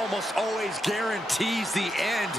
almost always guarantees the end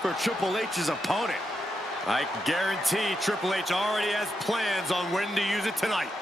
for Triple H's opponent. I can guarantee Triple H already has plans on when to use it tonight.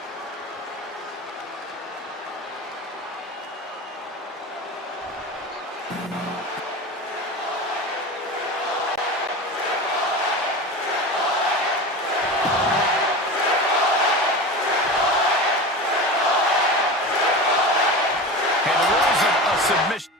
And the rules of submission.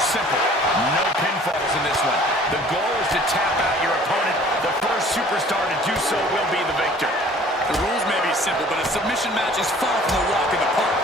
Simple. No pinfalls in this one. The goal is to tap out your opponent. The first superstar to do so will be the victor. The rules may be simple, but a submission match is far from a walk in the park.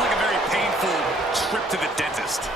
Like a very painful trip to the dentist.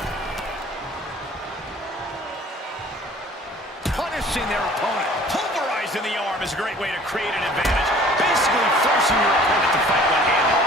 Punishing their opponent. Pulverizing the arm is a great way to create an advantage. Basically forcing your opponent to fight one-handed.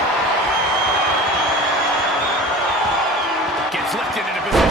Gets lifted into position.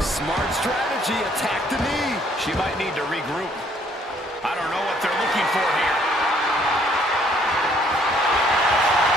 Smart strategy, attack the knee. She might need to regroup. I don't know what they're looking for here.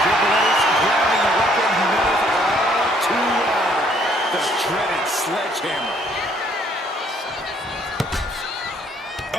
Triple H grabbing a weapon he knows all too well. The dreaded sledgehammer.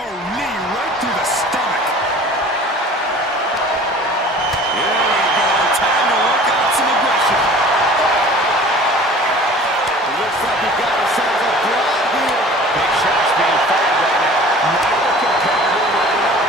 Oh, knee right through the stomach. Here we go. Time to work out some aggression. It looks like we got ourselves a brawl here. Big shots being fired right now. Neither competitor right now.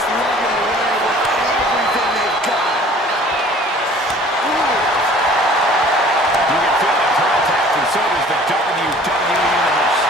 Slugging away with everything they've got. Ooh. You can feel the contact, and so does the WWE Universe.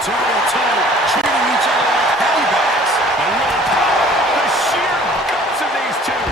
Toe-to-toe, treating each other like heavy bags. A little power. The sheer guts of these two.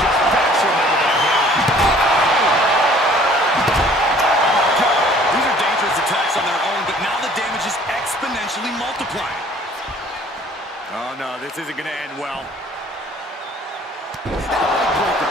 Just bashing them with that hand. These are dangerous attacks on their own, but now the damage is exponentially multiplying. Oh, no, this isn't going to end well. Breaker.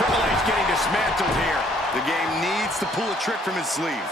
Triple H getting dismantled here. The game needs to pull a trick from his sleeve.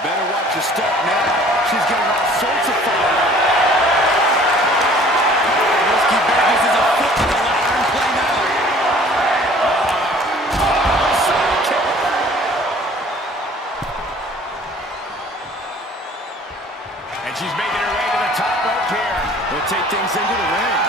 Better watch your step now. She's getting all sorts of fire. Risky business is a foot to the ladder in play now. And she's making her way to the top rope here. We'll take things into the ring.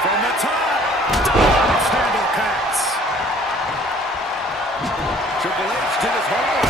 From the top. Dominance handle connects. Triple H did his homework.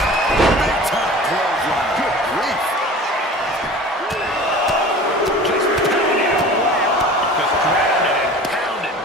Big time clothesline. Good grief. Just pounding away. Just grounded and pounded.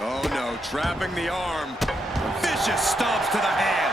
Oh no, trapping the arm. Vicious stomps to the hand.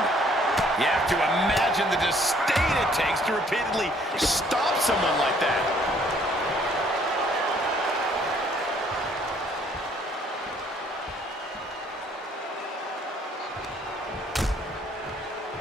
You have to imagine the disdain it takes to repeatedly stop someone like that.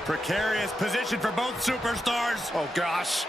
Precarious position for both superstars. Oh gosh.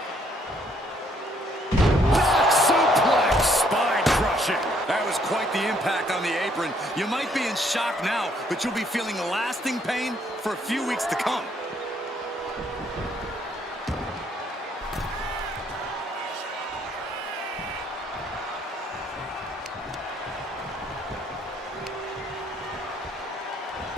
Back suplex. Spine crushing. That was quite the impact on the apron. You might be in shock now, but you'll be feeling lasting pain for a few weeks to come.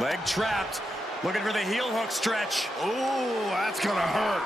Leg trapped. Looking for the heel hook stretch. Ooh, that's gonna hurt.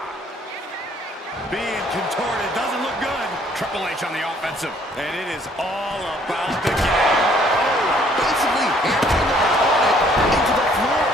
Being contorted doesn't look good. Triple H on the offensive. And it is all about the game. Oh, basically hammering the opponent into the floor.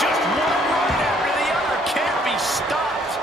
Just one right after the other. Can't be stopped.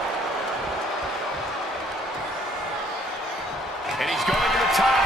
And he's going to the top.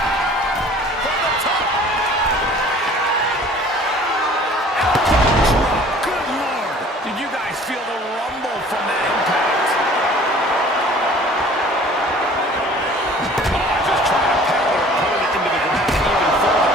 From the top. Good Lord. Did you guys feel the rumble from that impact? Just trying to pound their opponent into the ground even further.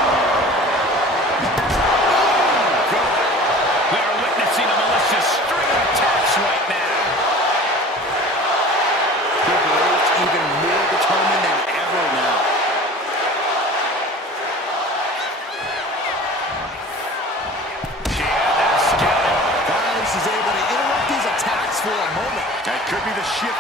Could be the shift.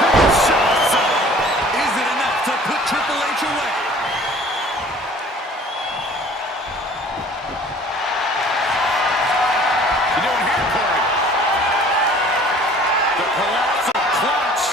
Kinshasa. Is it enough to put Triple H away? You doing here, Corey? The colossal clutch.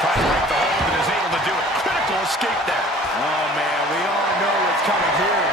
Trying to break the hold and is able to do it. Critical escape there. Oh, man, we all know what's coming here.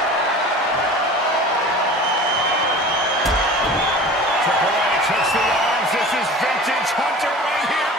Triple H hits the arms. This is vintage Hunter right here.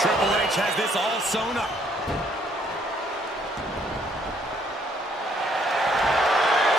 Triple H has this all sewn up.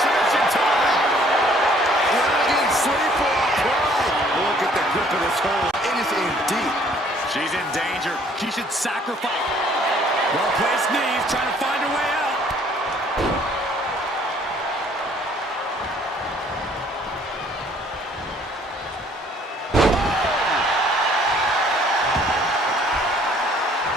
Submission time. Dragon sleeper applied. Look at the grip of this hold. It is in deep. She's in danger. She should sacrifice. Well-placed knees, trying to find her way out.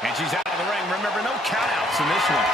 And she's out of the ring. Remember, no countouts in this one.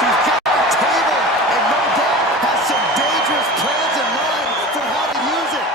She's got the table and no doubt has some dangerous plans in mind for how to use it.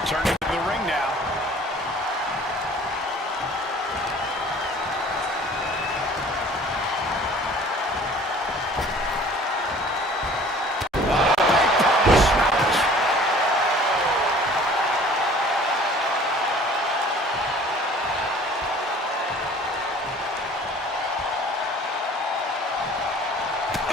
Returning to the ring now.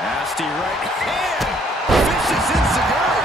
Nasty right hand. Vicious enziguri.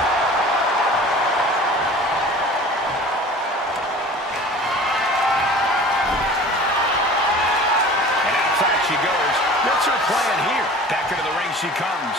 And outside she goes. What's her plan here? Back into the ring she comes.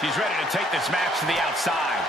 She's ready to take this match to the outside.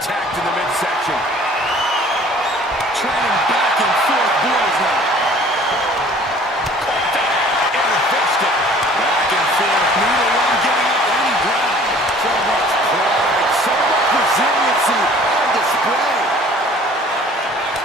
Attacked in the midsection. Training back and forth, boys now. Interfaced it. Back and forth, neither one giving up any ground. So much pride, so much resiliency on display.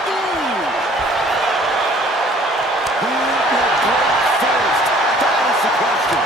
Ooh. Who will break first? That is the question.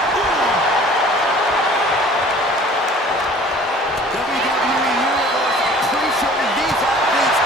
WWE Universe appreciating these athletes.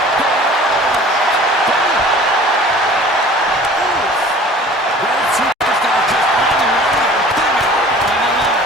Both superstars just running around and thinking on the line.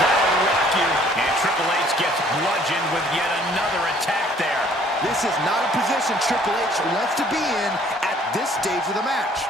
That'll rock you. And Triple H gets bludgeoned with yet another attack there. This is not a position Triple H wants to be in at this stage of the match.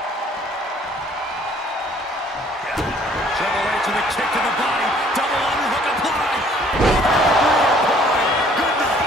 Triple H with a kick to the body. Double underhook applied. Good night.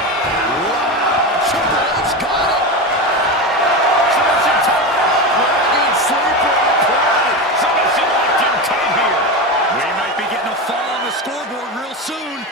Wow, Triple H got it. Submission time. Dragon sleeper applied. Submission locked in tight here. We might be getting a fall on the scoreboard real soon.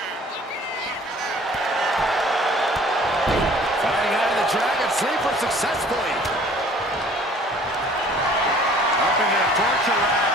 Fighting out of the Dragon sleeper successfully. Up in their torture rack.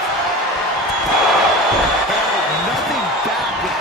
Held nothing back with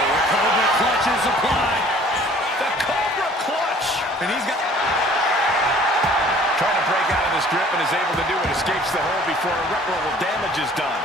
The Cobra clutch is applied. The Cobra clutch. And he's got... Trying to break out of this grip and is able to do it. Escapes the hold before irreparable damage is done.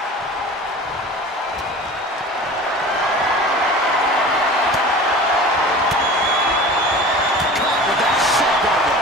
caught with that shot elbow.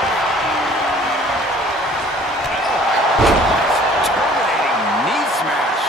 Terminating knee smash.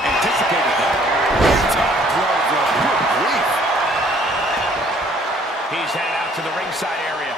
Anticipated that. Top blow, bro. Good grief. He's headed out to the ringside area.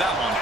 that one.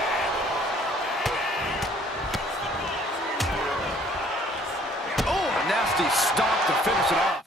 Oh, a nasty stomp to finish it off.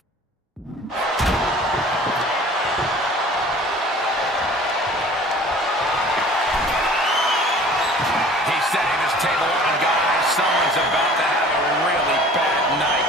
He's setting this table on, guys. Someone's about to have a really bad night.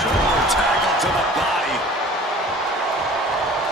Shoulder tackle to the body.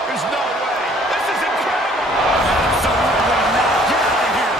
There's no way. This is incredible. Absolutely not. Get out of here.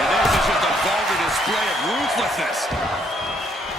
And this is just a vulgar display of ruthlessness.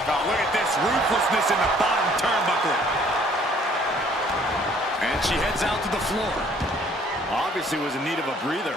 Oh, look at this ruthlessness in the bottom turnbuckle. And she heads out to the floor. Obviously was in need of a breather.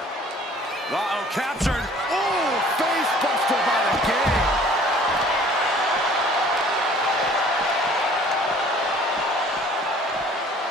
Uh-oh, captured. Oh, face buster by the game.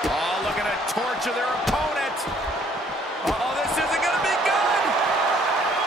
Oh, looking to torture their opponent. Uh-oh, this isn't going to be good.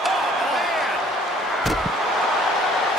Oh, man.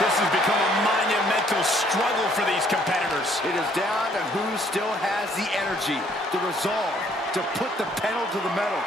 This has become a monumental struggle for these competitors. It is down to who still has the energy, the resolve to put the pedal to the metal.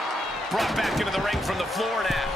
Brought back into the ring from the floor now.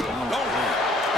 Oh,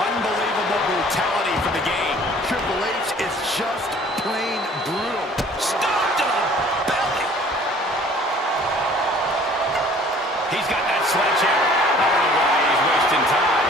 unbelievable brutality from the game. Triple H is just plain brutal. Stop to the belly. He's got that sledgehammer. I don't know why he's wasting time.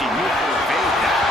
She knew how to evade that.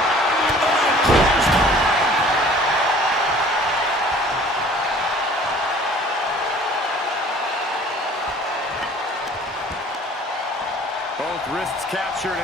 Both wrists captured.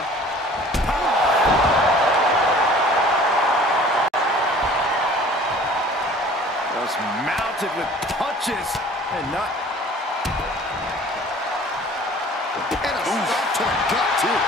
Was mounted with punches and not. And a stop to the gut, too.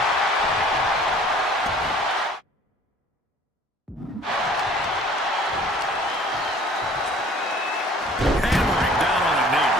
Hammering down on the knee.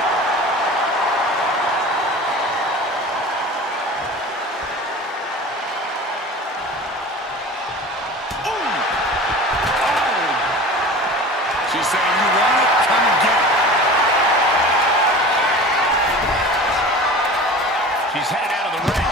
She's saying, you want it? Come and get it. She's headed out of the ring.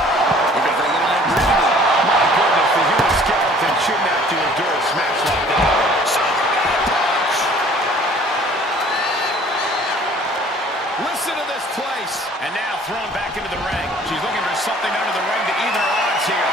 Looking for a little more breathing room. My goodness, the human skeleton shouldn't have to endure a smash like that. Listen to this place. And now thrown back into the ring. She's looking for something under the ring to even her odds here.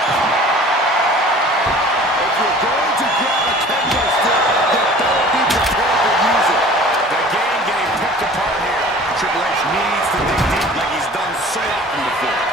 If you're going to grab a kendo stick, then better be prepared to use it. The game getting picked apart here. Triple H needs to dig deep like he's done so often before.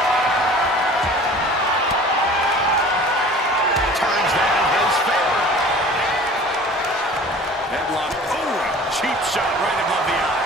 Turns that in his favor. Headlock. Oh, a cheap shot right above the eye.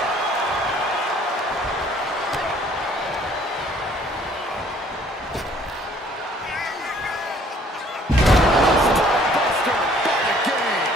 Buster by the game.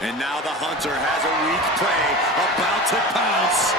And now the Hunter has a weak prey about to pounce.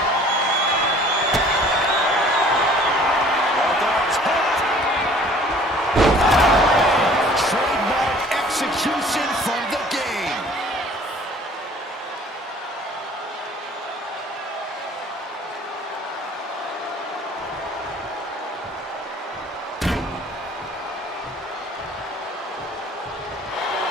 Trademark execution from the game.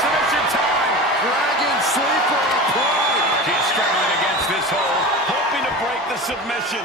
Submission time. Dragon sleeper applied. She's struggling against this hold, hoping to break the submission.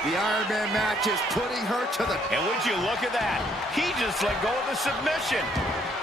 The Iron Man match is putting her to the... And would you look at that? He just let go of the submission.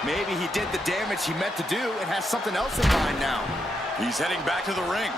Maybe he did the damage he meant to do and has something else in mind now. He's heading back to the ring.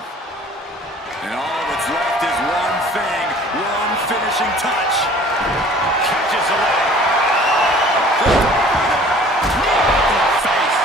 And all that's left is one thing, one finishing touch. Catches away. Face.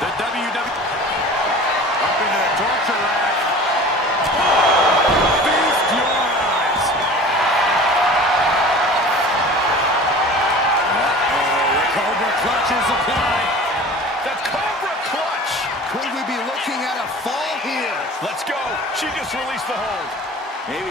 The WWE up into the torture rack. Feast your eyes. Uh-oh, the Cobra clutch is applied. The Cobra clutch. Could we be She just released the hold. Maybe.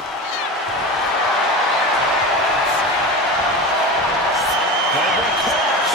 Cobra clutch.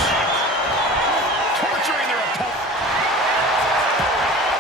Torturing their opponent.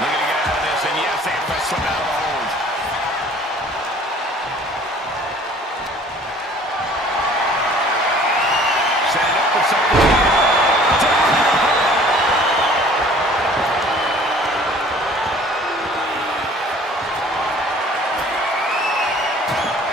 Looking to get out of this, and yes, they must slip out of the hold. Set it up with something.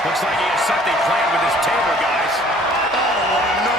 Looks like he has something planned with his table, guys. Oh, no.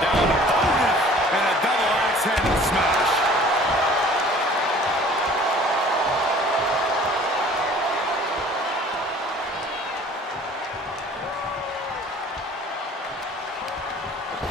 Down opponent and a double axe-handle smash.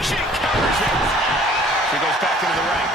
She counters it. She goes back into the ring.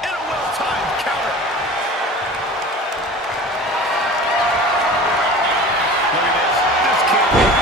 And a well-timed counter. Look at this. This can't be good.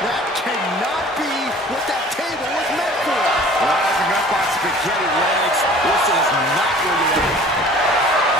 That cannot be what that table was meant for. Rising up on spaghetti legs. This is not where you are.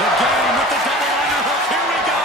The game with the double underhook. Here we go.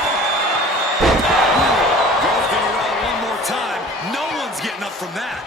Goes to the well one more time. No one's getting up from that.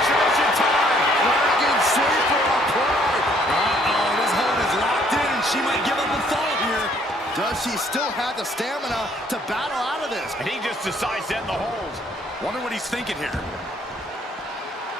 Submission time. Dragon sleeper applied. Uh-oh, this hold is locked in. She might give up a fall here. Does she still have the stamina to battle out of this? And he just decides to end the hold. Wonder what he's thinking here.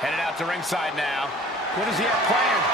Headed out to ringside now. What does he have planned?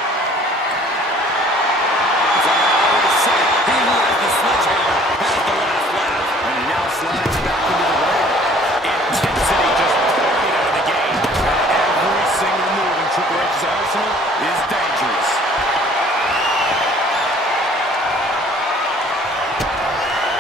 It's all I would say. He who has the sledgehammer has the last laugh. And he now slides back into the ring. Intensity just pouring out of the game. Every single move in Triple H's arsenal is dangerous.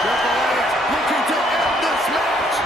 Triple H looking to end this match.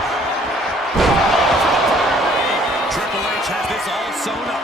Triple H has this all sewn up.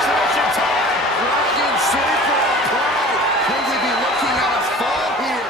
Submission time. Dragon sleeper applied. Could we be looking at a fall here?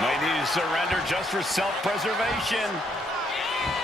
Might need to surrender just for self-preservation.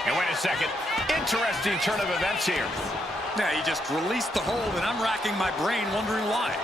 And wait a second. Interesting turn of events here. Yeah, he just released the hold, and I'm racking my brain wondering why.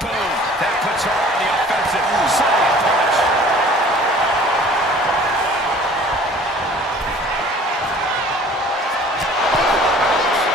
Boom. That puts her on the offensive. Solid punch.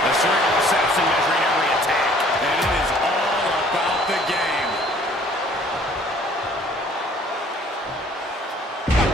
The cerebral assassin measuring every attack. And it is all about the game.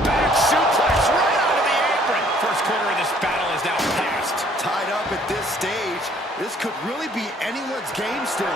Back suplex right onto the apron. First quarter of this battle is now past. Tied up at this stage, this could really be anyone's game still.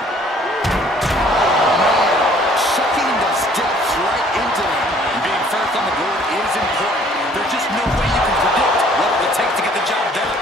Shucking the steps right into them. Being first on the board is important. There's just no way you can predict what it will take to get the job done.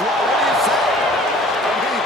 Well, what do you say? I mean,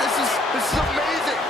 this is amazing.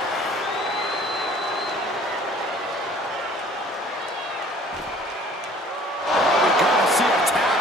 We gotta see a tap.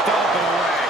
Stomping away.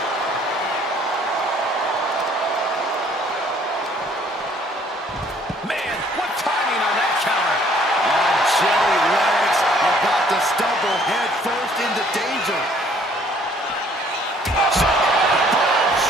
Man, what timing on that counter. On jelly legs, about to stumble head first into danger. Punch.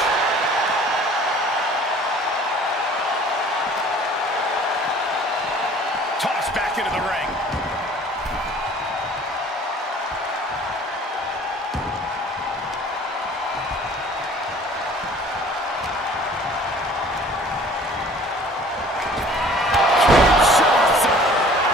Tossed back into the ring.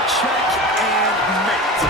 Check and mate.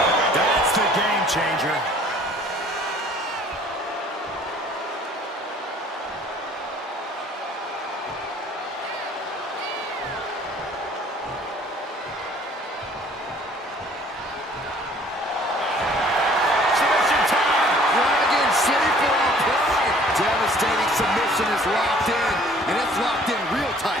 submission is locked in, and it's locked in real tight.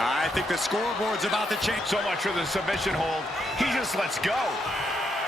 I think the scoreboard's about to change. So much for the submission hold. He just lets go.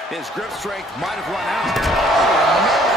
His grip strength might have run out. Oh, man.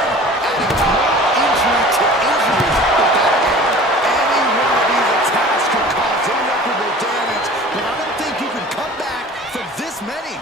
Adding more injury to injuries with that hand. Any one of these attacks could cause irreparable damage, but I don't think you can come back from this many.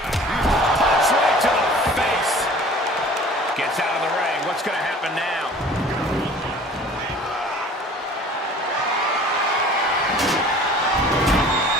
Punch right to the face. Gets out of the ring. What's going to happen now?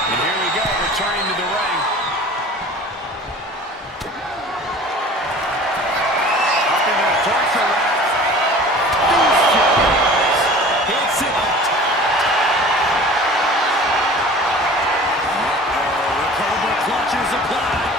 And here we go, returning to the ring. Up into the torso rack. Hits it. The Cobra clutch is applied.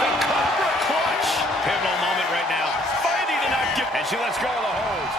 The Cobra clutch. Pivotal moment right now. Fighting to not give. And she lets go of the hold.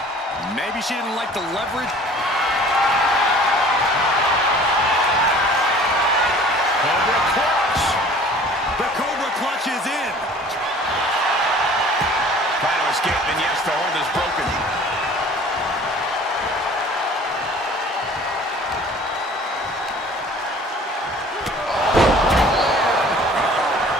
Maybe she didn't like the leverage. Cobra clutch. The Cobra clutch is in. Trying to escape, and yes, the hold is broken.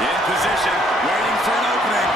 In position, waiting for an opening.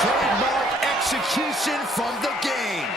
Trademark execution from the game.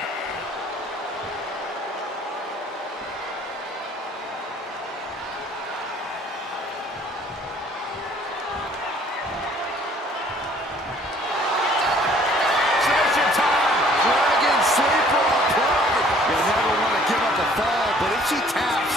Submission time. Dragon sleeper applied. You'll never want to give up a fall, but if she taps,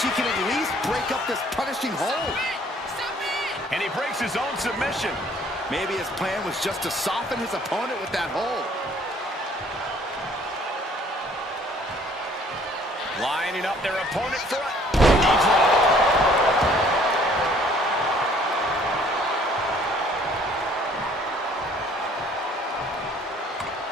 she can at least break up this punishing hold. And he breaks his own submission. Maybe his plan was just to soften his opponent with that hold. Lining up their opponent for a knee drop.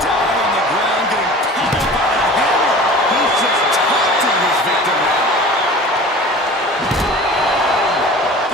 Down on the ground, getting pummeled by the hammer. He's just taunting his victim now.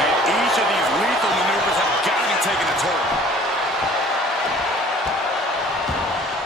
And each of these lethal maneuvers have got to be taking a toll.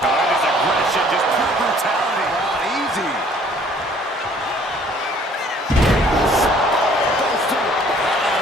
His aggression, just pure brutality. Not easy.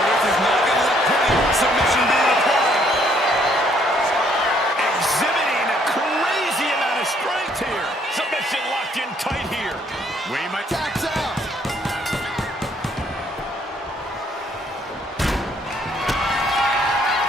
This is not going to look pretty. Submission being applied. Exhibiting a crazy amount of strength here. Submission locked in tight here. We might. Taps out.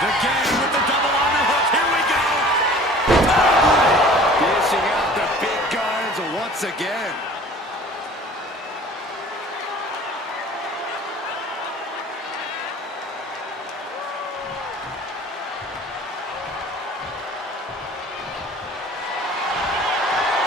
The gang with the double underhook. Here we go. Dishing out the big guns once again.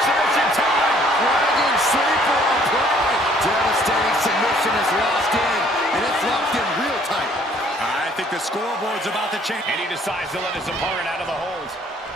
Submission time. Dragon sleeper applied. Devastating submission is locked in, and it's locked in real tight. I think the scoreboard's about to change. And he decides to let his opponent out of the hold.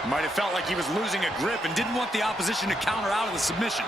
Might have felt like he was losing a grip and didn't want the opposition to counter out of the submission.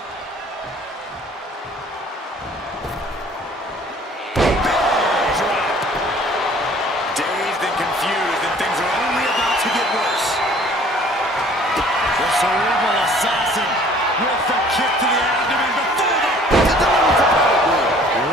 Drop. Dazed and confused, and things are only about to get worse. The cerebral assassin with the kick to the abdomen before the...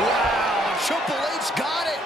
Wow, Triple H got it.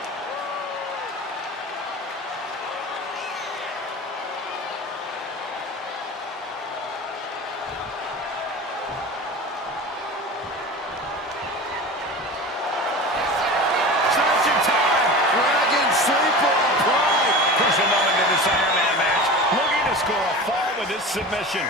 Submission time. Dragon sleeper applied. Crucial moment in this Iron Man match. Looking to score a fall with this submission.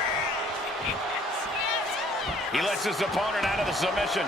He lets his opponent out of the submission.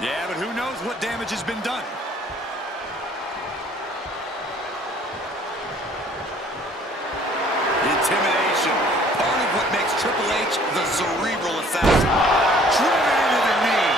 Yeah, but who knows what damage has been done. Intimidation, part of what makes Triple H the cerebral assassin. Driven into the knee.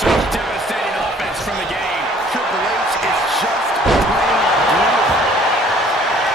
Such devastating offense from the game. Triple H is just plain brutal.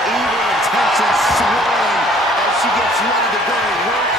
Evil intentions swirling as she gets ready to go to work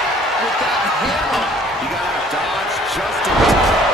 with that hammer. You gotta dodge just in time.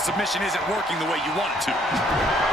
submission isn't working the way you want it to.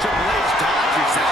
Triple H dodges that.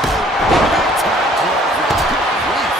Big time clothesline. Good grief.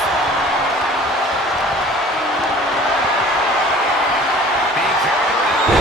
Being carried around.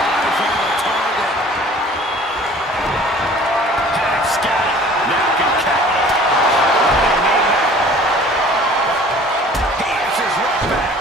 Eyes on the target. Had it scattered. Now can count it. They need that. He answers right back.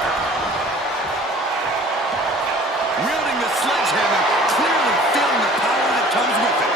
Wielding the sledgehammer, clearly feeling the power that comes with it.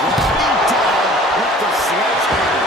Driving down with the sledgehammer.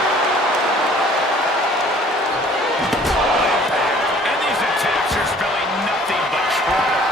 And these attacks are spelling nothing but trouble.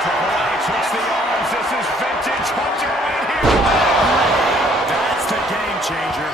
Triple H hooks the arms. This is vintage Hunter right here. That's the game changer.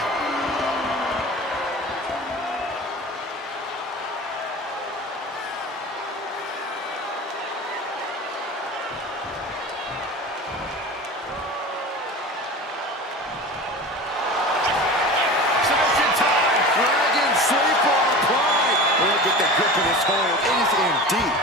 Submission time. Dragon sleeper applied. Look at the grip of this hold. It is in deep.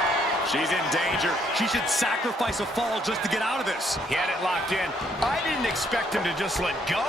She's in danger. She should sacrifice a fall just to get out of this. He had it locked in. I didn't expect him to just let go.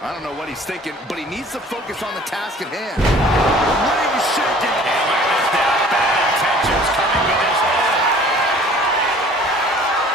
I don't know what he's thinking, but he needs to focus on the task at hand. Ring shaking. And look at this now. Bad intentions coming with his hold.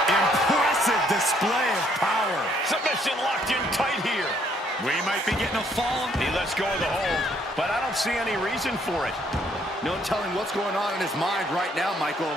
Impressive display of power. Submission locked in tight here. We might be getting a fall. He lets go of the hold, but I don't see any reason for it. No telling what's going on in his mind right now, Michael.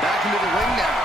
Back into the ring now.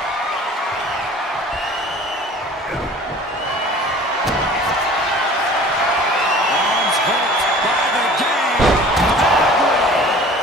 Arms hooked by the game.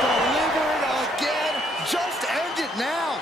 Delivered again. Just end it now.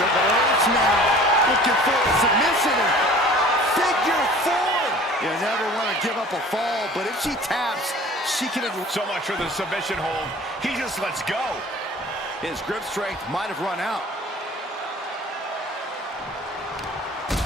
Triple H now looking for a submission and figure four. You never want to give up a fall, but if she taps, she can have... So much for the submission hold. He just lets go. His grip strength might have run out.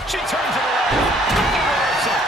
She turns it around. Reversal.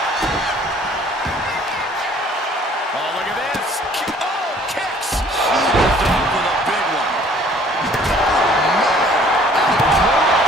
Oh, look at this. Oh, kicks. Left her up with a big one.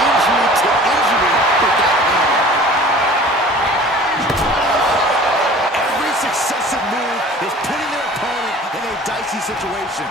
Injury to injury with that hand. Every successive move is putting their opponent in a dicey situation.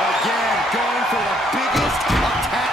Again, going for the biggest attack.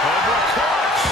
Cobra clutch.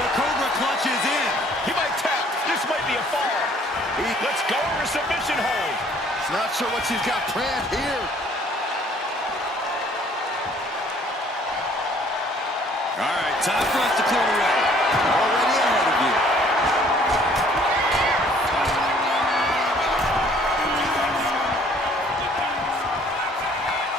The Cobra clutch is in. He might tap. This might be a fall. Let's go for submission hold. He's not sure what she's got planned here. All right, time for us to clear the way. Already ahead of you.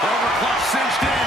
Cobra clutch cinched in.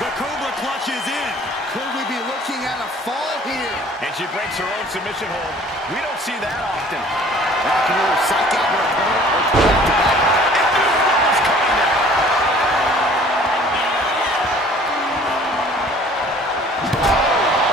The Cobra clutch is in. Could we be looking at a fall here? And she breaks her own submission hold. We don't see that often. That can either psych out her opponent or come back to back. And new rules coming now.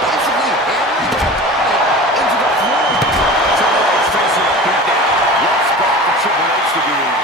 Basically hammering her opponent into the floor. Triple H facing a beatdown. What spot for Triple H to be in?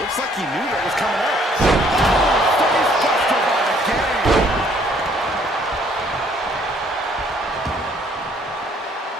Looks like he knew that was coming up. Face buster by the game.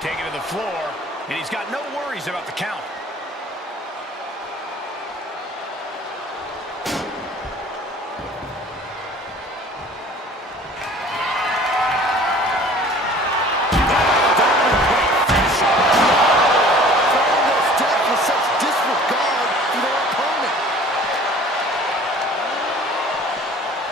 Taken to the floor, and he's got no worries about the count.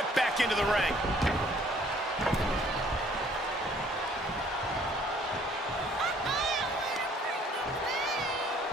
whipped back into the ring.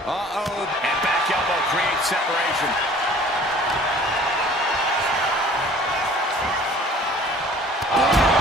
Uh-oh. And back elbow creates separation.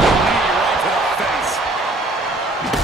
Knee right to the face.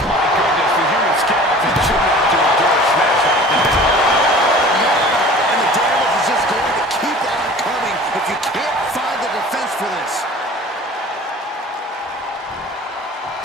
My goodness, the human skeleton shouldn't have to endure a smash like that. And the damage is just going to keep on coming if you can't find the defense for this.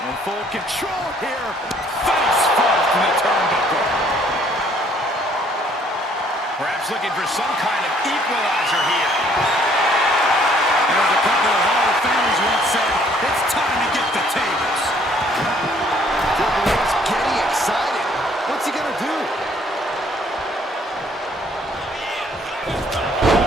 In full control here. Face first in the turnbuckle. Perhaps looking for some kind of equalizer here. And as a couple of Hall of Famers once said, it's time to get the tables. Triple H getting excited. What's he gonna do?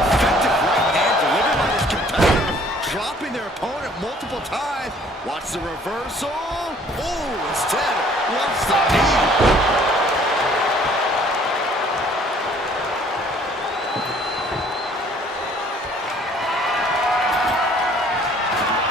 Effective right hand delivered by his competitor, dropping their opponent multiple times. Watch the reversal. Oh, instead, watch the knee.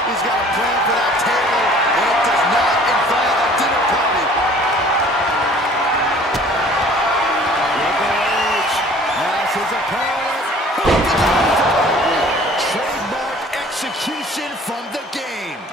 He's got a plan for that table, and it does not involve a dinner party. Triple H has his opponent. Trademark execution from the game.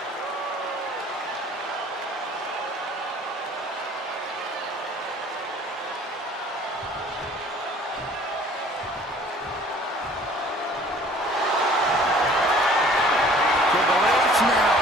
Triple H now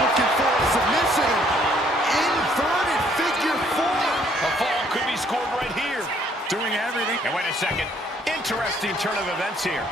looking for a submission. Inverted figure four. A fall could be scored right here. Doing everything. And wait a second. Interesting turn of events here.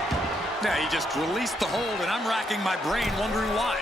Yeah, he just released the hold, and I'm racking my brain wondering why.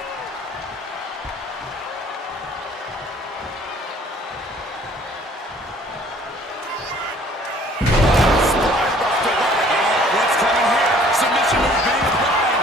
What's coming here? Submission move being applied.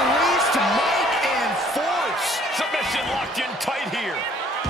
Unleashed might and force. Submission locked in tight here.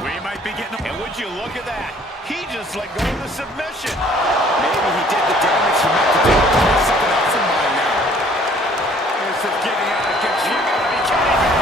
We might be getting... And would you look at that? He just let go of the submission. Maybe he did the damage he meant to do. There's something else in mind now. This is getting out of control. You gotta be kidding me.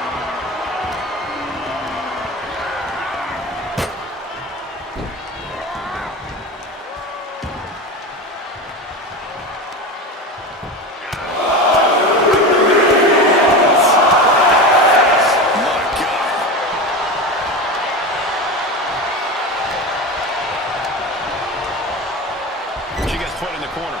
She gets put in the corner.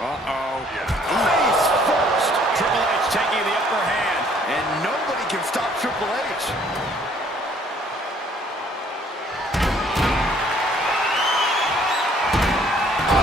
Uh-oh. Face first. Triple H taking the upper hand. And nobody can stop Triple H.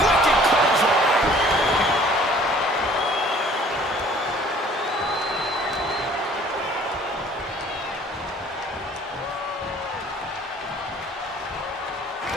Wicked clothesline.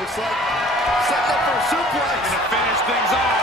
Looks like setting up for a suplex. And to finish things off.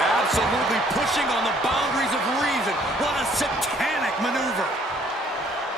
Absolutely pushing on the boundaries of reason. What a satanic maneuver.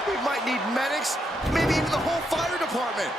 We might need medics, maybe even the whole fire department.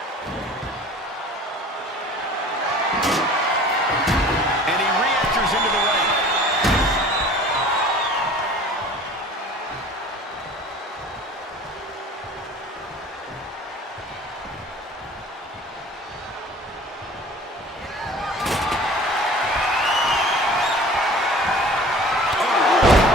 And he re-enters into the ring.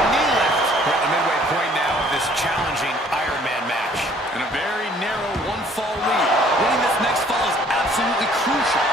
Knee lift. We're at the midway point now of this challenging Iron Man match. And a very narrow one-fall lead. Winning this next fall is absolutely crucial.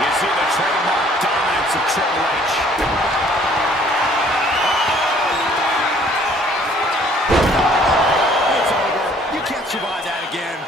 You see the trademark dominance of Triple H. It's over. You can't survive that again.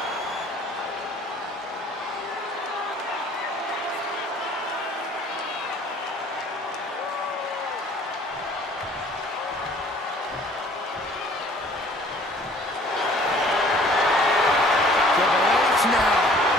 Triple H now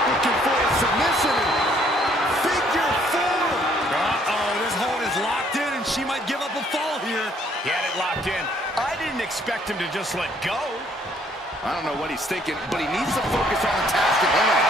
looking for a submission. Figure four. Uh-oh, this hold is locked in, and she might give up a fall here. He had it locked in. I didn't expect him to just let go. I don't know what he's thinking, but he needs to focus on the task at hand.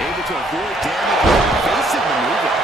Able to avoid damage with an evasive maneuver.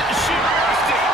And she reversed it.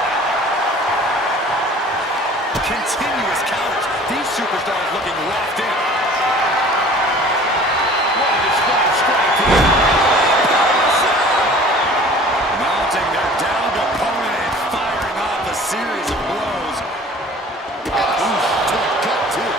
Continuous counters. These superstars looking locked in. What a display of strength here. Mounting their downed opponent and firing off a series of blows. Oof, to the gut, too.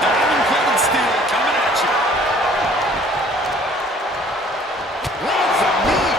Diamond-plated steel coming at you. Lands a knee.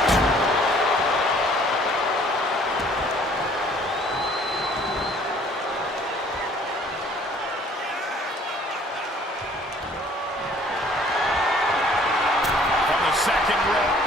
From the second rope.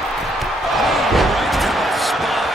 Right to the spine.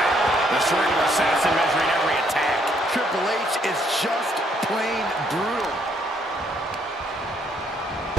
The cerebral assassin measuring every attack. Triple H is just plain brutal.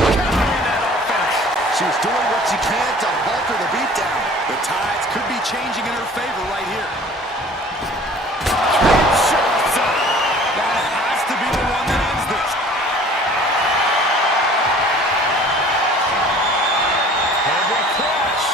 Countering that offense. She's doing what she can to halter the beatdown. The tides could be changing in her favor right here. That has to be the one that ends this. Cobra clutch.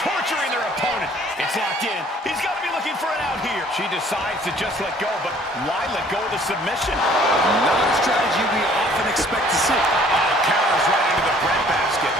Torturing their opponent. It's locked in. He's got to be looking for an out here. She decides to just let go, but why let go of the submission? Not a strategy we often expect to see. Counters right into the breadbasket.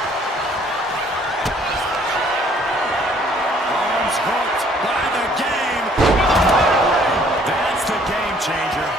Arms hooked by the game. That's the game changer.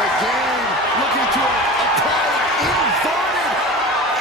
The game looking to apply an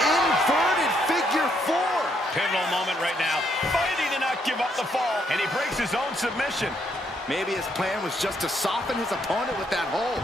inverted figure four. Pivotal moment right now. Fighting to not give up the fall. And he breaks his own submission. Maybe his plan was just to soften his opponent with that hold.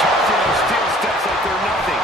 Tossing those steel steps like they're nothing.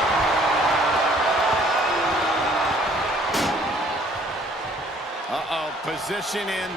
Position in.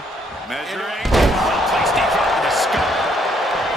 Measuring. Placed deep into the skull.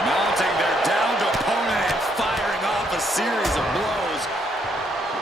Mounting their downed opponent and firing off a series of blows.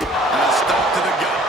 And a stop to the gut.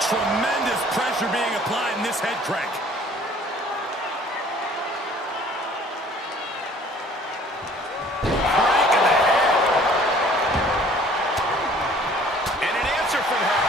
Tremendous pressure being applied in this head crank. Crank in the head. And an answer from her.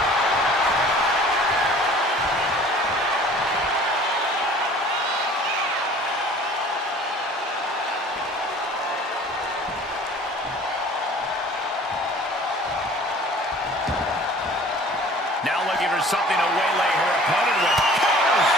Now looking for something to waylay her opponent with. Counters!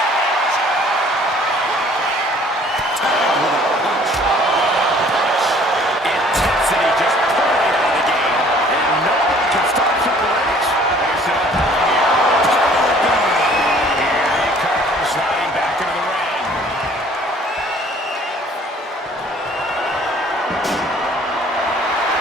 Tagged with a punch. Intensity just pouring out of the game. And no one can stop Triple H. There's it up on here. Here he comes, sliding back into the ring.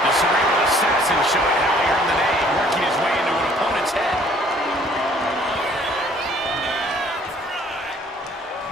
The cerebral assassin showing how he earned the name, working his way into an opponent's head.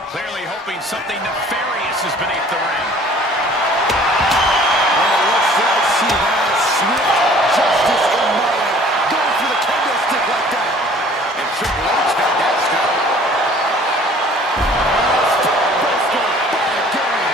Clearly hoping something nefarious is beneath the ring. Oh, looks like she has swift justice in mind. Going for the kendo stick like that. And Triple H had that stop. Buster by again.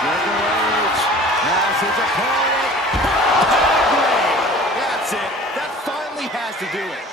Triple H has his opponent. Pedigree. That's it. That finally has to do it.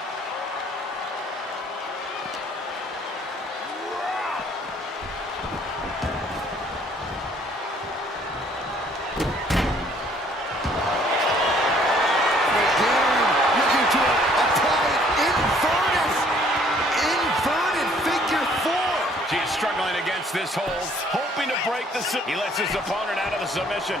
break the He lets his opponent out of the submission.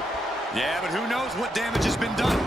Yeah, but who knows what damage has been done.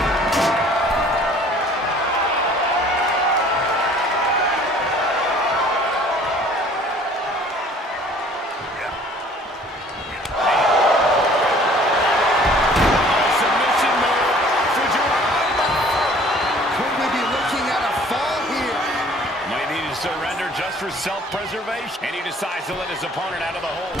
For self-preservation, and he decides to let his opponent out of the hold.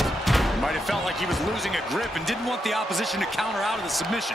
He might have felt like he was losing a grip and didn't want the opposition to counter out of the submission.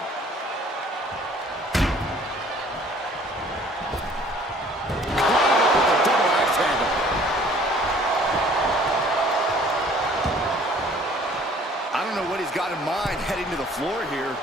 I don't know what he's got in mind heading to the floor here.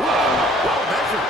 Well measured.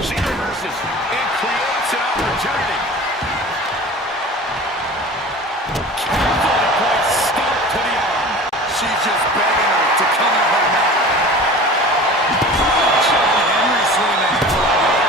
She reverses and creates an opportunity. Carefully points stomp to the arm. She's just begging her to come at her now. John Henry swinging the hammer on her.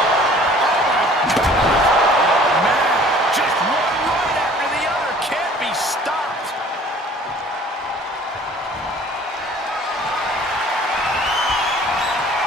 Oh, man. Just one right after the other. Can't be stopped.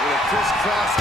With a crisscross.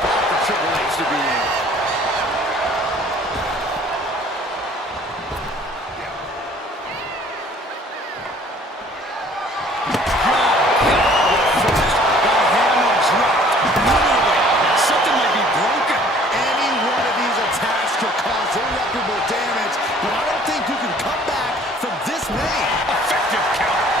Irreparable damage, but I don't think you can come back from this many. Effective counter.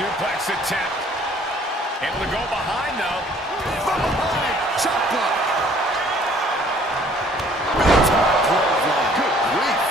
Suplex attempt. Able to go behind, though. From behind, chop block. Good grief.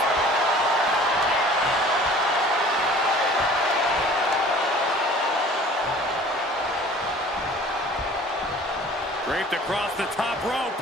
Draped across the top rope.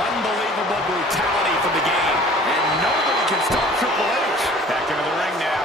Unbelievable brutality from the game. And nobody can stop Triple H. Back into the ring now.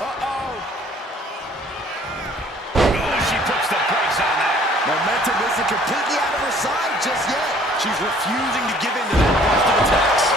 Uh-oh. Oh, she puts the brakes on that. Momentum isn't completely out of her side just yet. She's refusing to give in to that burst of attacks.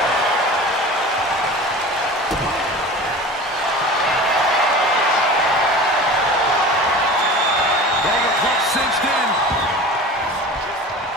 Cinched in.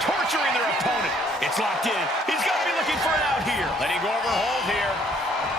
Torturing their opponent. It's locked in. He's got to be looking for it out here. Letting go over hold here.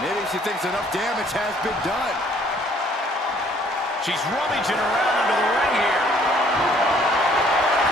Maybe she thinks enough damage has been done. She's rummaging around under the ring here.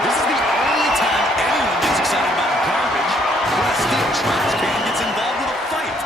This is the only time anyone gets excited about garbage when a steel trash can gets involved with a fight.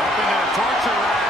Up into the torture rack.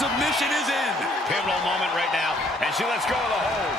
Submission is in. Pivotal moment right now, and she lets go of the hold.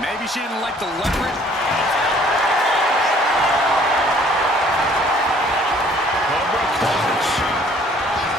Maybe she didn't like the leverage. Cobra clutch.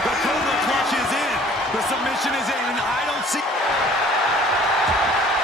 The Cobra clutch is in. The submission is in, and I don't see.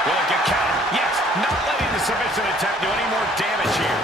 Will it get countered? Yes, not letting the submission attempt do any more damage here.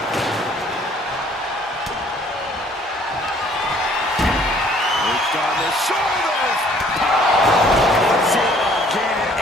Reached on the shoulders. Once again.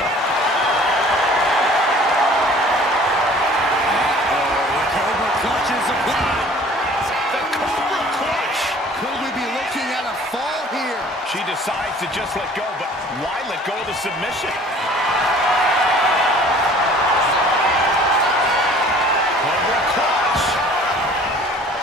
The Cobra clutch is applied. The Cobra clutch. Could we be looking at a fall here? She decides to just let go, but why let go of the submission? Cobra clutch.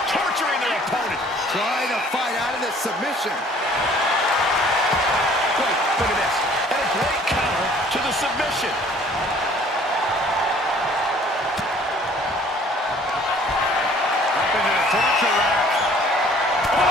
Torturing their opponent. Trying to fight out of this submission. Wait, look at this. And a great counter to the submission. Up into the torture rack. Oh,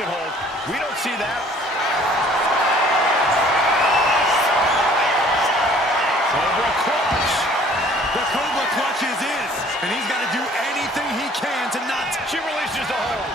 submission hold. We don't see that. Cobra clutch. The Cobra clutch is his, and he's got to do anything he can to not... She releases the hold.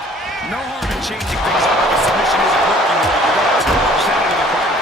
No harm in changing things up if the submission isn't working well. Send it to the corner.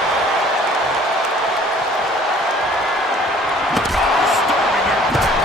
Storming your back.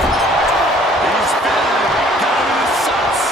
He's spinning. Got him in his sights.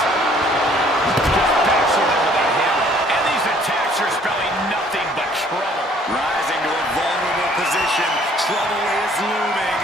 Just backs her up with a hammer. And these attacks are spelling nothing but trouble. Rising to a vulnerable position. Trouble is looming.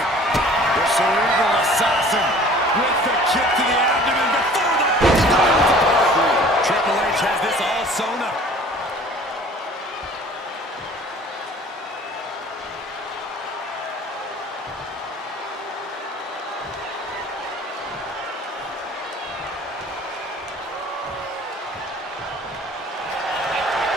The cerebral assassin with the kick to the abdomen before the... Triple H has this all sewn up.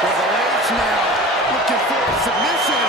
Triple H now looking for a submission.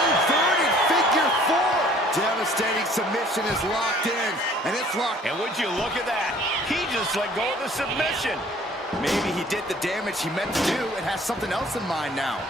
Inverted figure four. Devastating submission is locked in, and it's locked. And would you look at that? He just let go of the submission. Maybe he did the damage he meant to do and has something else in mind now.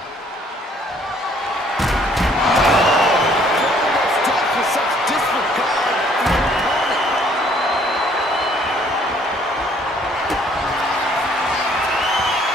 Almost dealt with such disregard for their opponent.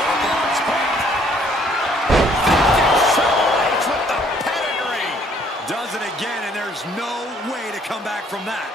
Orthodox hook. Triple H with the pedigree. Does it again, and there's no way to come back from that.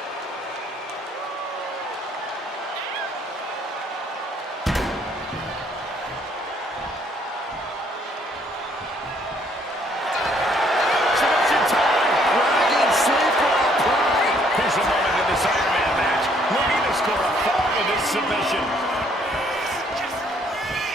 Submission time. Dragon sleeper applied. Crucial moment in this Iron Man match. Looking to score a fall with this submission.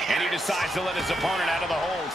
And he decides to let his opponent out of the hold.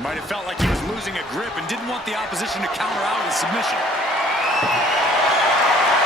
Might have felt like he was losing a grip and didn't want the opposition to counter out of the submission.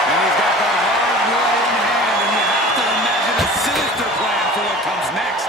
And he's got that hardwood in hand, and you have to imagine a sinister plan for what comes next.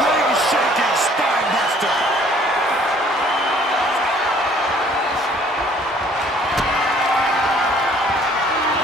Ring-shaking spine buster.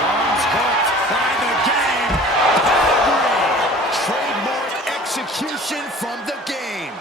Arms hooked by the game. Pedigree. Trademark execution from the game.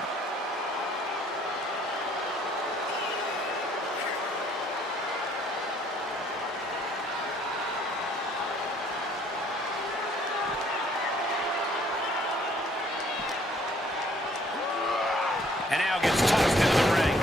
And now gets tossed into the ring.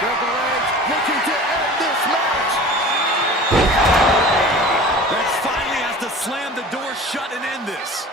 Triple H looking to end this match. That finally has to slam the door shut and end this.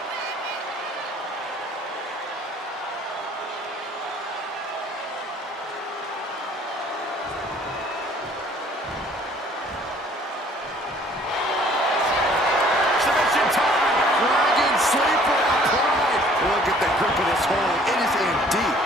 Submission time. Dragon sleeper applied. Look at the grip of this hold. It is in deep.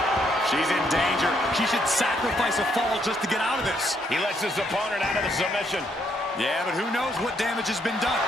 She's in danger. She should sacrifice a fall just to get out of this. He lets his opponent out of the submission. Yeah, but who knows what damage has been done.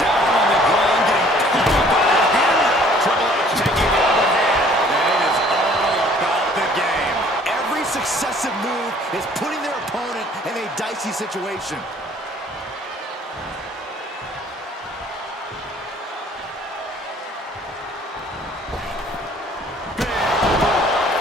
Down on the ground, getting pummeled by the hammer. Triple H taking the upper hand. And it is all about the game. Every successive move is putting their opponent in a dicey situation.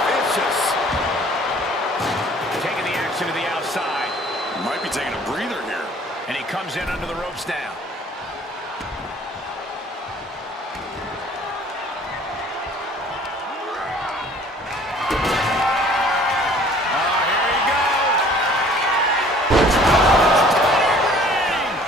Vicious. Taking the action to the outside. Might be taking a breather here. And he comes in under the ropes now. Oh, here he goes.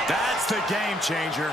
That's the game changer.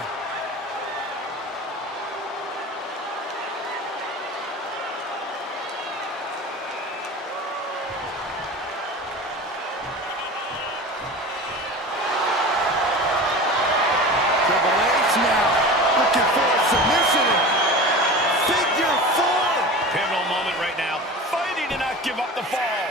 Triple H now looking for a submission. Figure four. Pivotal moment right now. Fighting to not give up the fall.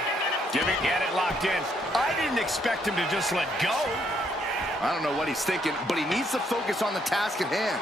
Get it locked in. I didn't expect him to just let go. I don't know what he's thinking, but he needs to focus on the task at hand.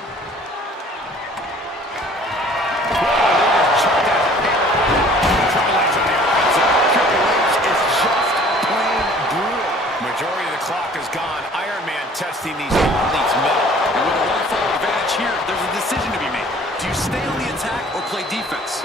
play defense.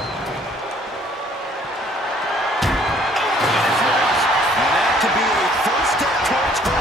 And that could be a first step towards her.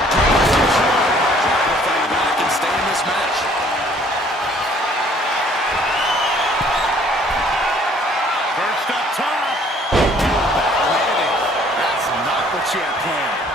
Trying to fight back and stay in this match. First up top. Landing. That's not what she had planned.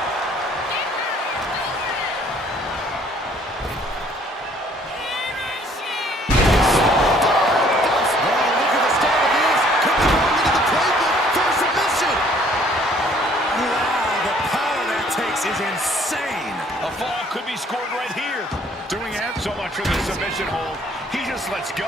Is insane. A fall could be scored right here. Doing it so much for the submission hold. He just lets go.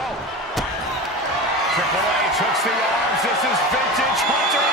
Triple H hooks the arms. This is vintage Hunter.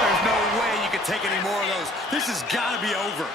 There's no way you could take any more of those. This has got to be over.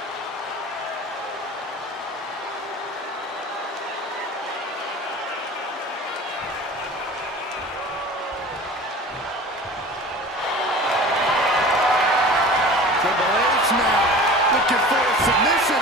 Now looking for a submission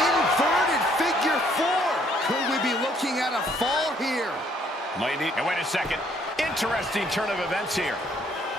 and inverted figure four. Could we be looking at a fall here? Might need. And wait a second. Interesting turn of events here.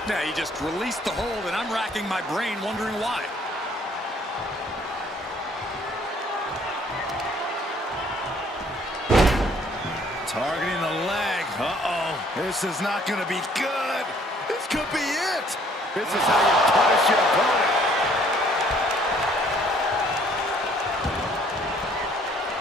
Yeah, he just released the hold, and I'm racking my brain wondering why. Targeting the leg. Uh-oh. This is not going to be good. This could be it. This is how you punish your opponent.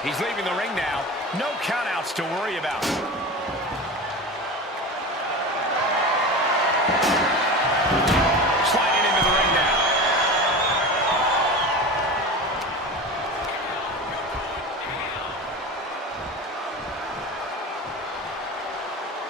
He's leaving the ring now. No countouts to worry about. Sliding into the ring now.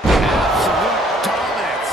Absolute dominance.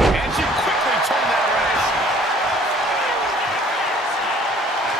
And she quickly turned that around.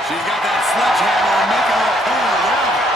She's got that sledgehammer and making her opponent aware of it.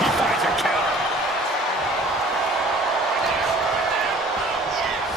He finds a counter.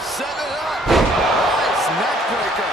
Set it up. Nice neck breaker.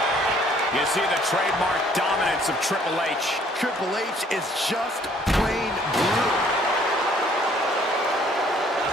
You see the trademark dominance of Triple H. Triple H is just plain brutal.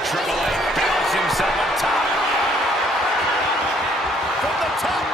Triple H balances himself on top. From the top.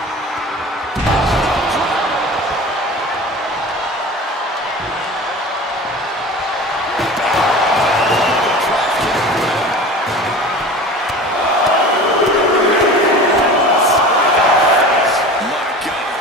My God.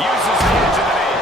Uses hands in the knee.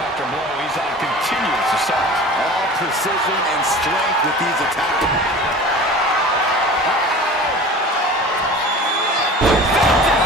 After blow, he's on continuous assault. All precision and strength with these attacks.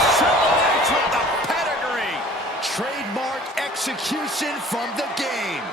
Triple H with the pedigree. Trademark execution from the game.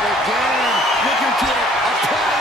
Again, looking to apply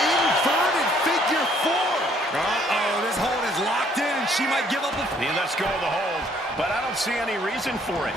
inverted figure four. Uh-oh, this hold is locked in, and she might give up a... He lets go of the hold, but I don't see any reason for it.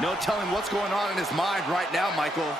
No telling what's going on in his mind right now, Michael.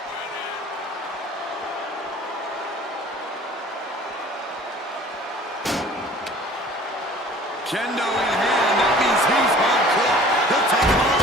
Kendo in hand, that means he's hardcore. He'll take him on.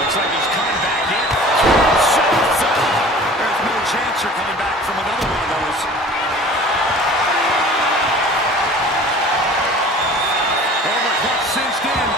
Looks like he's coming back in. There's no chance you're coming back from another one of those. Cobra clutch cinched in.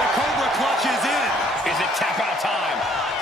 The Cobra clutch is in. Is it tap out time?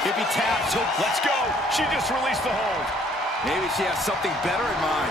If he taps, he'll... Let's go. She just released the hold. Maybe she has something better in mind.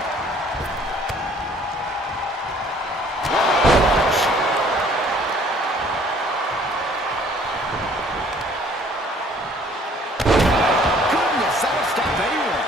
Goodness, that'll stop anyone.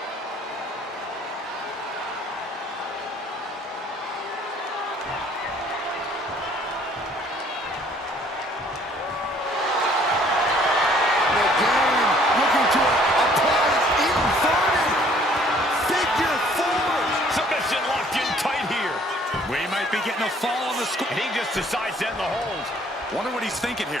he's thinking here.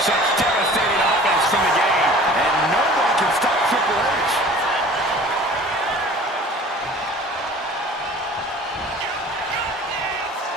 Such devastating offense from the game. And no one can stop Triple H.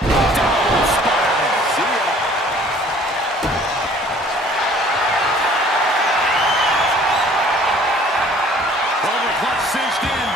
Double spiral. See ya. Cobra clutch cinched in.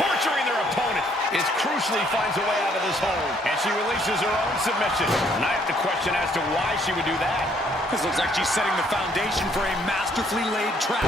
Torturing their opponent is crucially finds a way out of this hold. And she releases her own submission. And I have to question as to why she would do that. This looks like she's setting the foundation for a masterfully laid trap.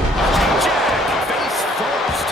Jack, face first.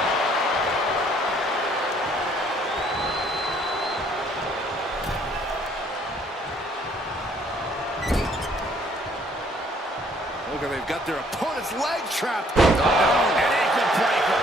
Look, they've got their opponent's leg trapped. An ankle breaker.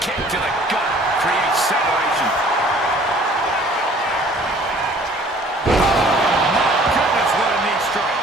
Kick to the gut creates separation. Oh, my goodness, what a knee strike.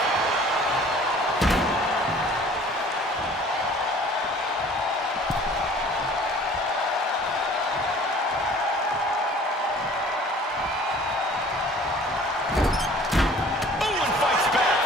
Owen fights back.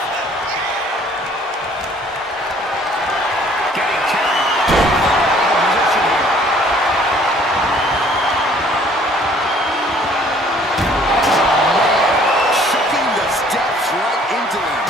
Getting carried. Position here. Shoving the steps right into them.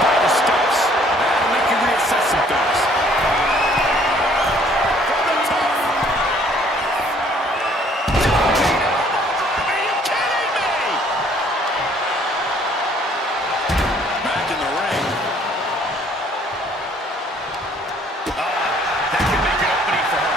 By the steps. And we can reassess some things. From the top. Diving elbow drop. Are you kidding me? Back in the ring. That could make an opening for her.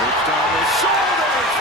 Reached on the shoulders.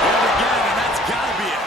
And again, and that's gotta be it.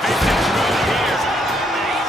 Vintage move here.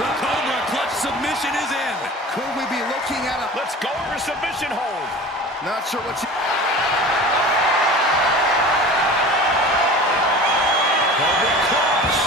The Cobra clutch submission is in. Could we be looking at a... Let's go over submission hold. Not sure what she... Cobra clutch.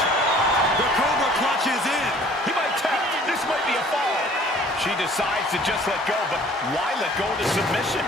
The Cobra clutch is in. He might tap. This might be a fall. She decides to just let go, but why let go of the submission?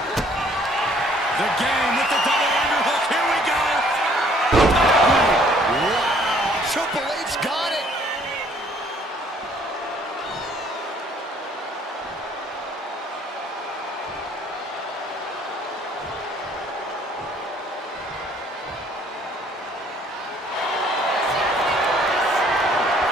The game with the double underhook. Here we go. Wow, Triple H got it.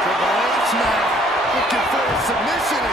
Triple H now looking for a submission.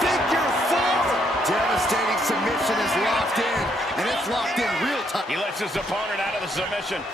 Figure four. Devastating submission is locked in, and it's locked in real time. He lets his opponent out of the submission.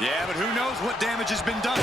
Yeah, but who knows what damage has been done.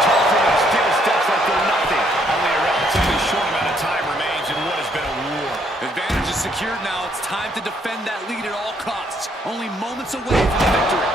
Torturing steel steps like they're nothing. Only a relatively short amount of time remains in what has been a war. Advantage is secured now. It's time to defend that lead at all costs. Only moments away from the victory.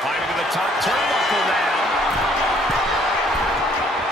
Climbing to the top turnbuckle now.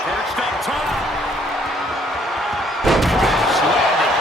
Perched up top. Crash landing.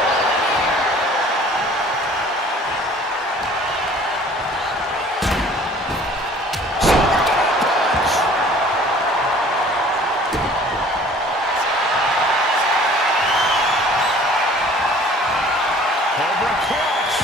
Cobra clutch.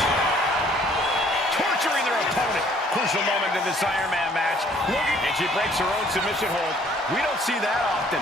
Torturing their opponent. Crucial moment in this Iron Man match. And she breaks her own submission hold. We don't see that often.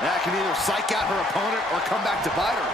That can either psych out her opponent or come back to bite her.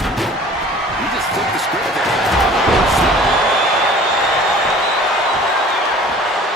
You just flipped the script there.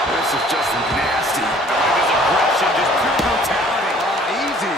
This is just nasty. His aggression, just pure brutality. Easy.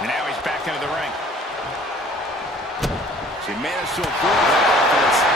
And now he's back into the ring. She managed to avoid that offense.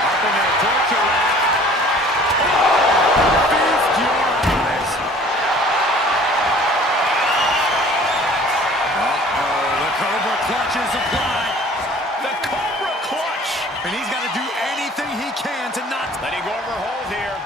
Up in there, torture rack. Feast your eyes. The Cobra clutch is applied. The Cobra clutch. And he's got to do anything he can to not... Letting go of her hold here.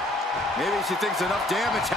Maybe she thinks enough damage.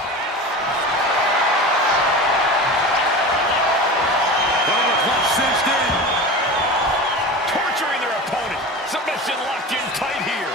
midsection locked in tight here.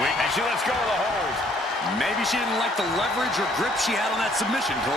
Wait, and she lets go of the hold. Maybe she didn't like the leverage or grip she had on that submission, Cole.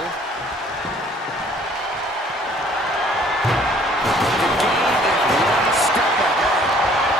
The game is one step ahead.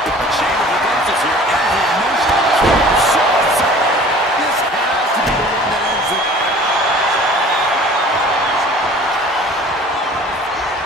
The chain of reversals here. Every emotion is so exciting. This has to be the one that ends it.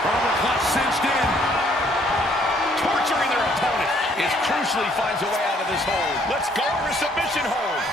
Cobra clutch cinched in. Torturing their opponent. Is crucially finds a way out of this hold. Let's go for a submission hold.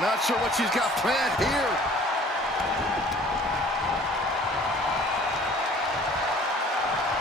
Not sure what she's got planned here.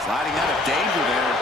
Sliding out of danger there.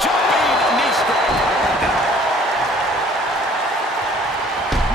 Jumping knee strike.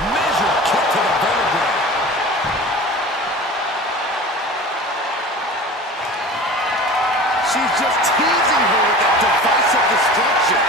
Measure kick to the vertebrae. She's just teasing her with that divisive destruction.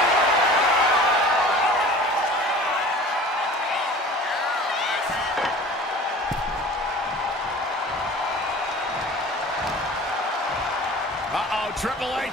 Uh-oh, Triple H.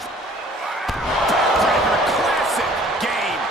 Backbreaker, classic game.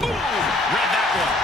Ooh, read that one.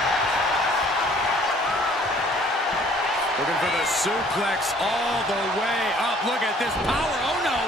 Looking for the suplex all the way up. Look at this power. Oh, no.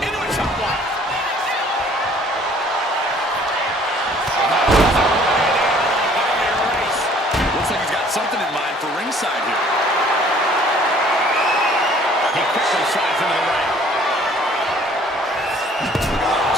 Into a top lock. Looks like he's got something in mind for ringside here. He quickly slides into the ring.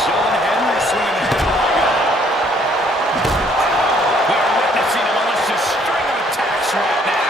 John Henry swinging the headlock. We're witnessing a malicious string of attacks right now.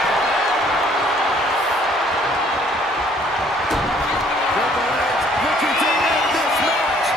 Triple H looking to win this match.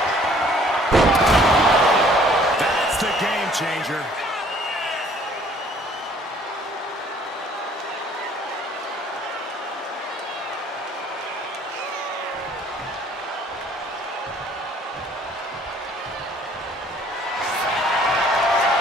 That's the game changer.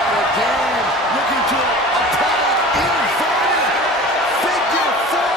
The game looking to apply inverted figure four.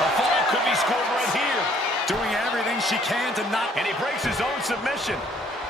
A fall could be scored right here. Doing everything she can to not... And he breaks his own submission.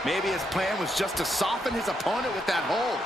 Maybe his plan was just to soften his opponent with that hold.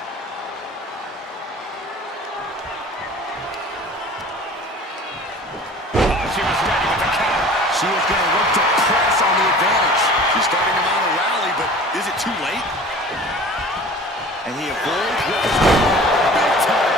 Oh, she was ready with the counter. She is going to look to press on the advantage. She's starting to mount a rally, but is it too late? And he avoids what is big time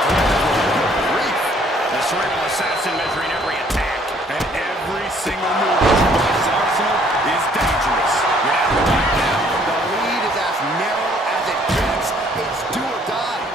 grief. The cerebral assassin measuring every attack. And every single move in his arsenal is dangerous. Right now. The lead is as narrow as it gets. It's do or die.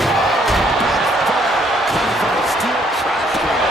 Oh, big fall coming from a steel trash can.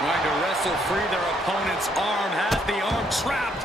Trying to wrestle free their opponent's arm, has the arm trapped.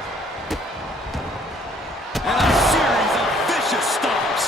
And a series of vicious stomps.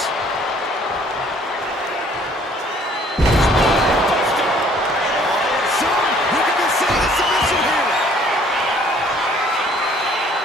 Soon, we could be seeing a submission here.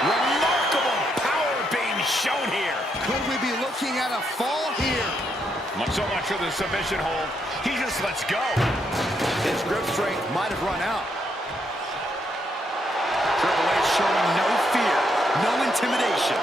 Remarkable power being shown here. Could we be looking at a fall here? So much for the submission hold. He just lets go. His grip strength might have run out. Triple H showing no fear, no intimidation.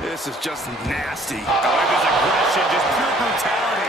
This is just nasty. Oh, it was aggression, just pure brutality.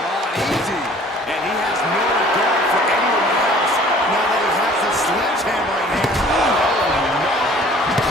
Easy. And he has no regard for anyone else now that he has the sledgehammer in hand. Oh, no.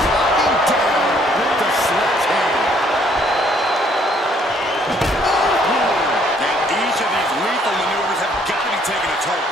Dropping down with the sledgehammer. And each of these lethal maneuvers have got to be taking a toll.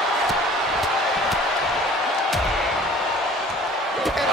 And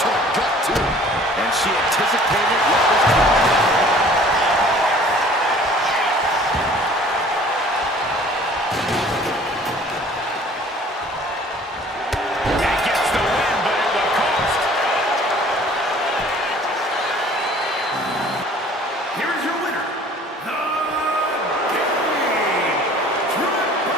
to the gut, too. And she anticipated what was coming.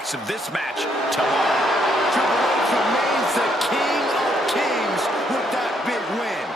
climax of this match tomorrow. Triple H remains the king of kings with that big win.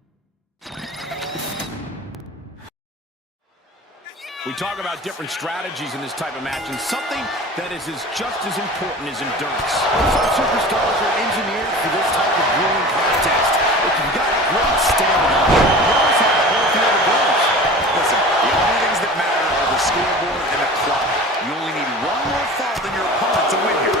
We talk about different strategies in this type of match, and something that is just as important as endurance. Some superstars are engineered for this type of grueling contest. If you've got great stamina, you always have a whole field of goals. Listen, the only things that matter are the scoreboard and the clock. You only need one more fall than your opponent to win here.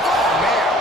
Oh, man.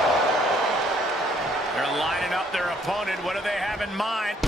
They're lining up their opponent. What do they have in mind?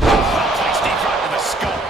Place deep right to the skull.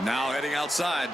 Now heading outside.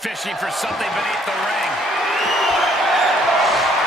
Fishing for something beneath the ring.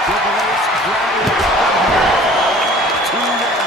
Triple H grabbing the weapon too late.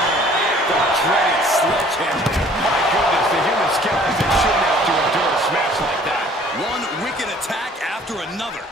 The dreaded sledgehammer. My goodness, the human skeleton shouldn't have to endure a smash like that. One wicked attack after another.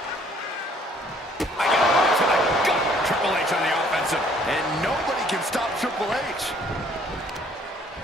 I got right to the gut. Triple H on the offensive. And nobody can stop Triple H.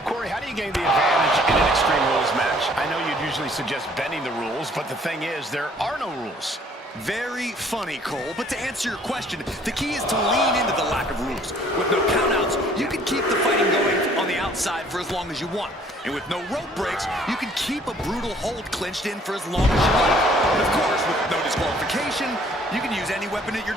Corey, how do you gain the advantage in an Extreme Rules match? I know you'd usually suggest bending the rules, but the thing is, there are no rules. Very funny, Cole, but to answer your question, the key is to lean into the lack of rules. With no countouts, you can keep the fighting going on the outside for as long as you want. And with no rope breaks, you can keep a brutal hold clinched in for as long as you like. And of course, with no disqualification, you can use any weapon at your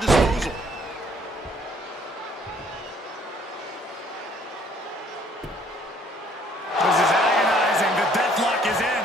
disposal. This is agonizing. The deathlock is in.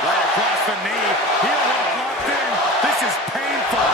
Right across the knee. Heel hook locked in. This is painful.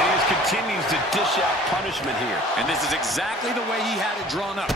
And he continues to dish out punishment here. And this is exactly the way he had it drawn up.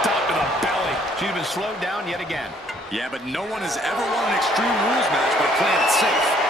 Stop to the belly. She's been slowed down yet again. Yeah, but no one has ever won an Extreme Rules match by playing it safe.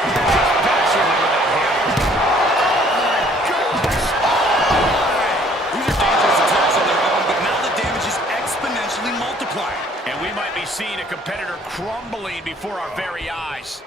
Bashing him with that hammer. These are dangerous attacks on their own, but now the damage is exponentially multiplying. And we might be seeing a competitor crumbling before our very eyes.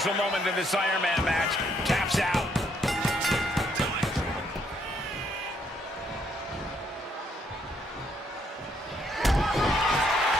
crucial moment in this Iron Man match. Taps out.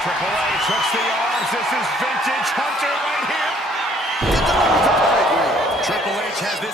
Triple H hooks the arms. This is vintage Hunter right here. Triple H has this